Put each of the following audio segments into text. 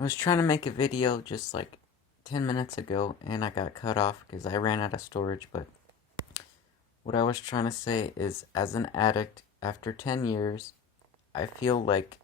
I was trying to make a video just like 10 minutes ago and I got cut off because I ran out of storage. But what I was trying to say is, as an addict, after 10 years, I feel like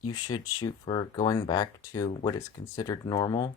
you should shoot for going back to what is considered normal,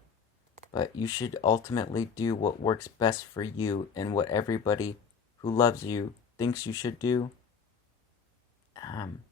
but you should ultimately do what works best for you and what everybody who loves you thinks you should do. Um,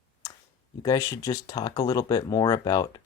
you guys should just talk a little bit more about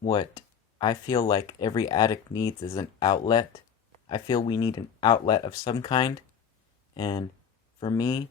what I feel like every addict needs is an outlet. I feel we need an outlet of some kind. And for me,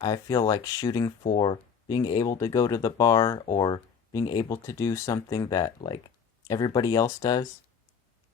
I feel like shooting for being able to go to the bar or being able to do something that like everybody else does.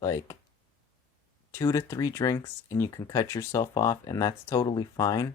Like 2 to 3 drinks and you can cut yourself off, and that's totally fine.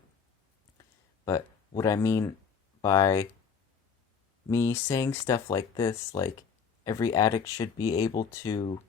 But what I mean by me saying stuff like this, like every addict should be able to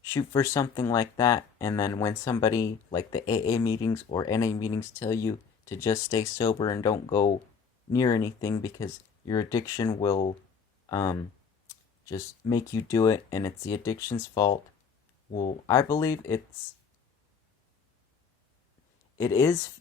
shoot for something like that, and then when somebody like the AA meetings or NA meetings tell you to just stay sober and don't go near anything because your addiction will just make you do it and it's the addiction's fault. Well, I believe it is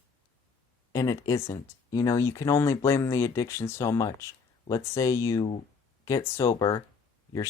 and it isn't. You know, you can only blame the addiction so much. Let's say you get sober, you're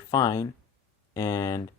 fine, and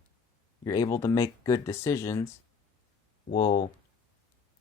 you're able to make good decisions. Well,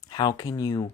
how can you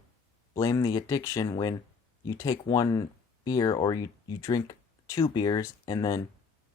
blame the addiction when you take one beer or you drink 2 beers and then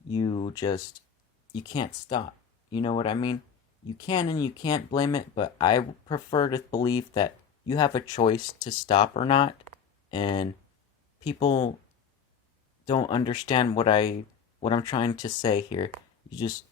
you can't stop? You know what I mean? You can and you can't blame it, but I prefer to believe that you have a choice to stop or not, and people don't understand what I'm trying to say here. You just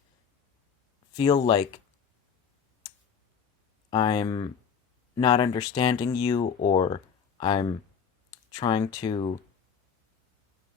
feel like I'm not understanding you, or I'm trying to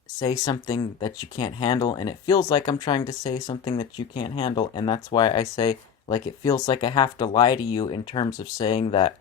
say something that you can't handle, and it feels like I'm trying to say something that you can't handle, and that's why I say, like, it feels like I have to lie to you in terms of saying that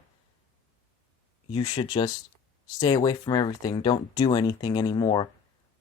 you should just stay away from everything, don't do anything anymore.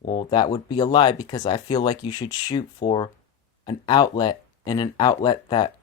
Well, that would be a lie, because I feel like you should shoot for an outlet, and an outlet that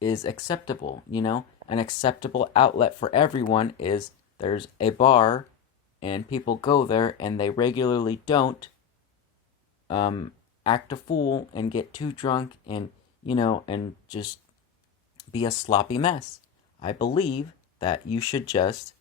is acceptable, you know? An acceptable outlet for everyone is there's a bar and people go there and they regularly don't act a fool and get too drunk and, and just be a sloppy mess. I believe that you should just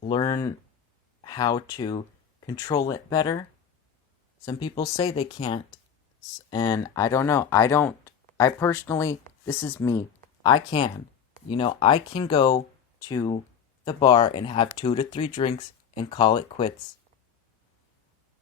learn how to control it better. Some people say they can't, and I don't know. I personally, this is me. I can. I can go to the bar and have 2 to 3 drinks and call it quits.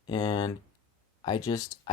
And I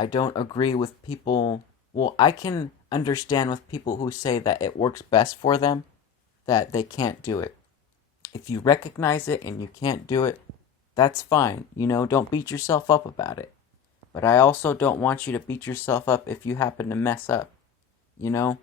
don't agree with people. Well, I can understand with people who say that it works best for them, that they can't do it. If you recognize it and you can't do it, that's fine. Don't beat yourself up about it. But I also don't want you to beat yourself up if you happen to mess up. You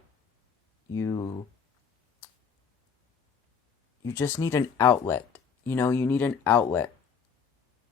just need an outlet. You need an outlet.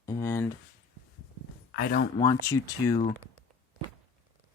And I don't want you to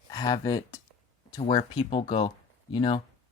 have it to where people go,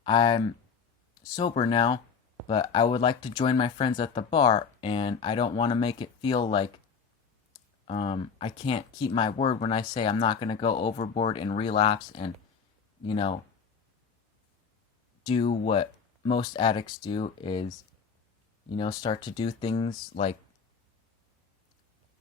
I'm sober now, but I would like to join my friends at the bar, and I don't want to make it feel like I can't keep my word when I say I'm not going to go overboard and relapse and, do what most addicts do is, start to do things like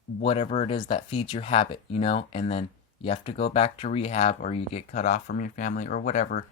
whatever it is that feeds your habit, and then you have to go back to rehab or you get cut off from your family or whatever,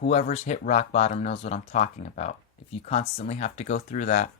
whoever's hit rock bottom knows what I'm talking about. If you constantly have to go through that,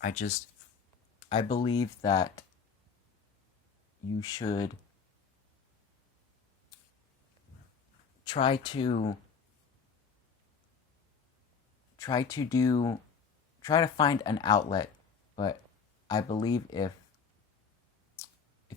I believe that you should try to find an outlet. But I believe if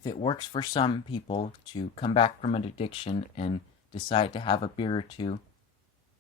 it works for some people to come back from an addiction and decide to have a beer or two,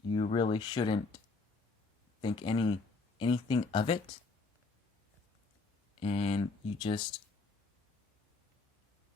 you really shouldn't think anything of it, and you just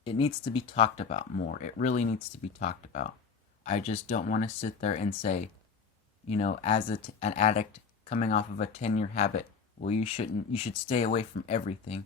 it needs to be talked about more. It really needs to be talked about. I just don't want to sit there and say, as an addict coming off of a 10-year habit, well, you should stay away from everything.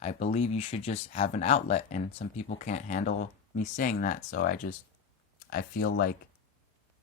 I believe you should just have an outlet, and some people can't handle me saying that, so I feel like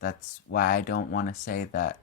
that's why I don't want to say that.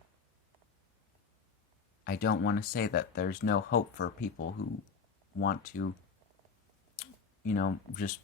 I don't want to say that there's no hope for people who want to, just,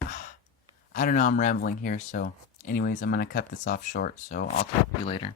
I don't know, I'm rambling here, so anyways, I'm going to cut this off short, so I'll talk to you later.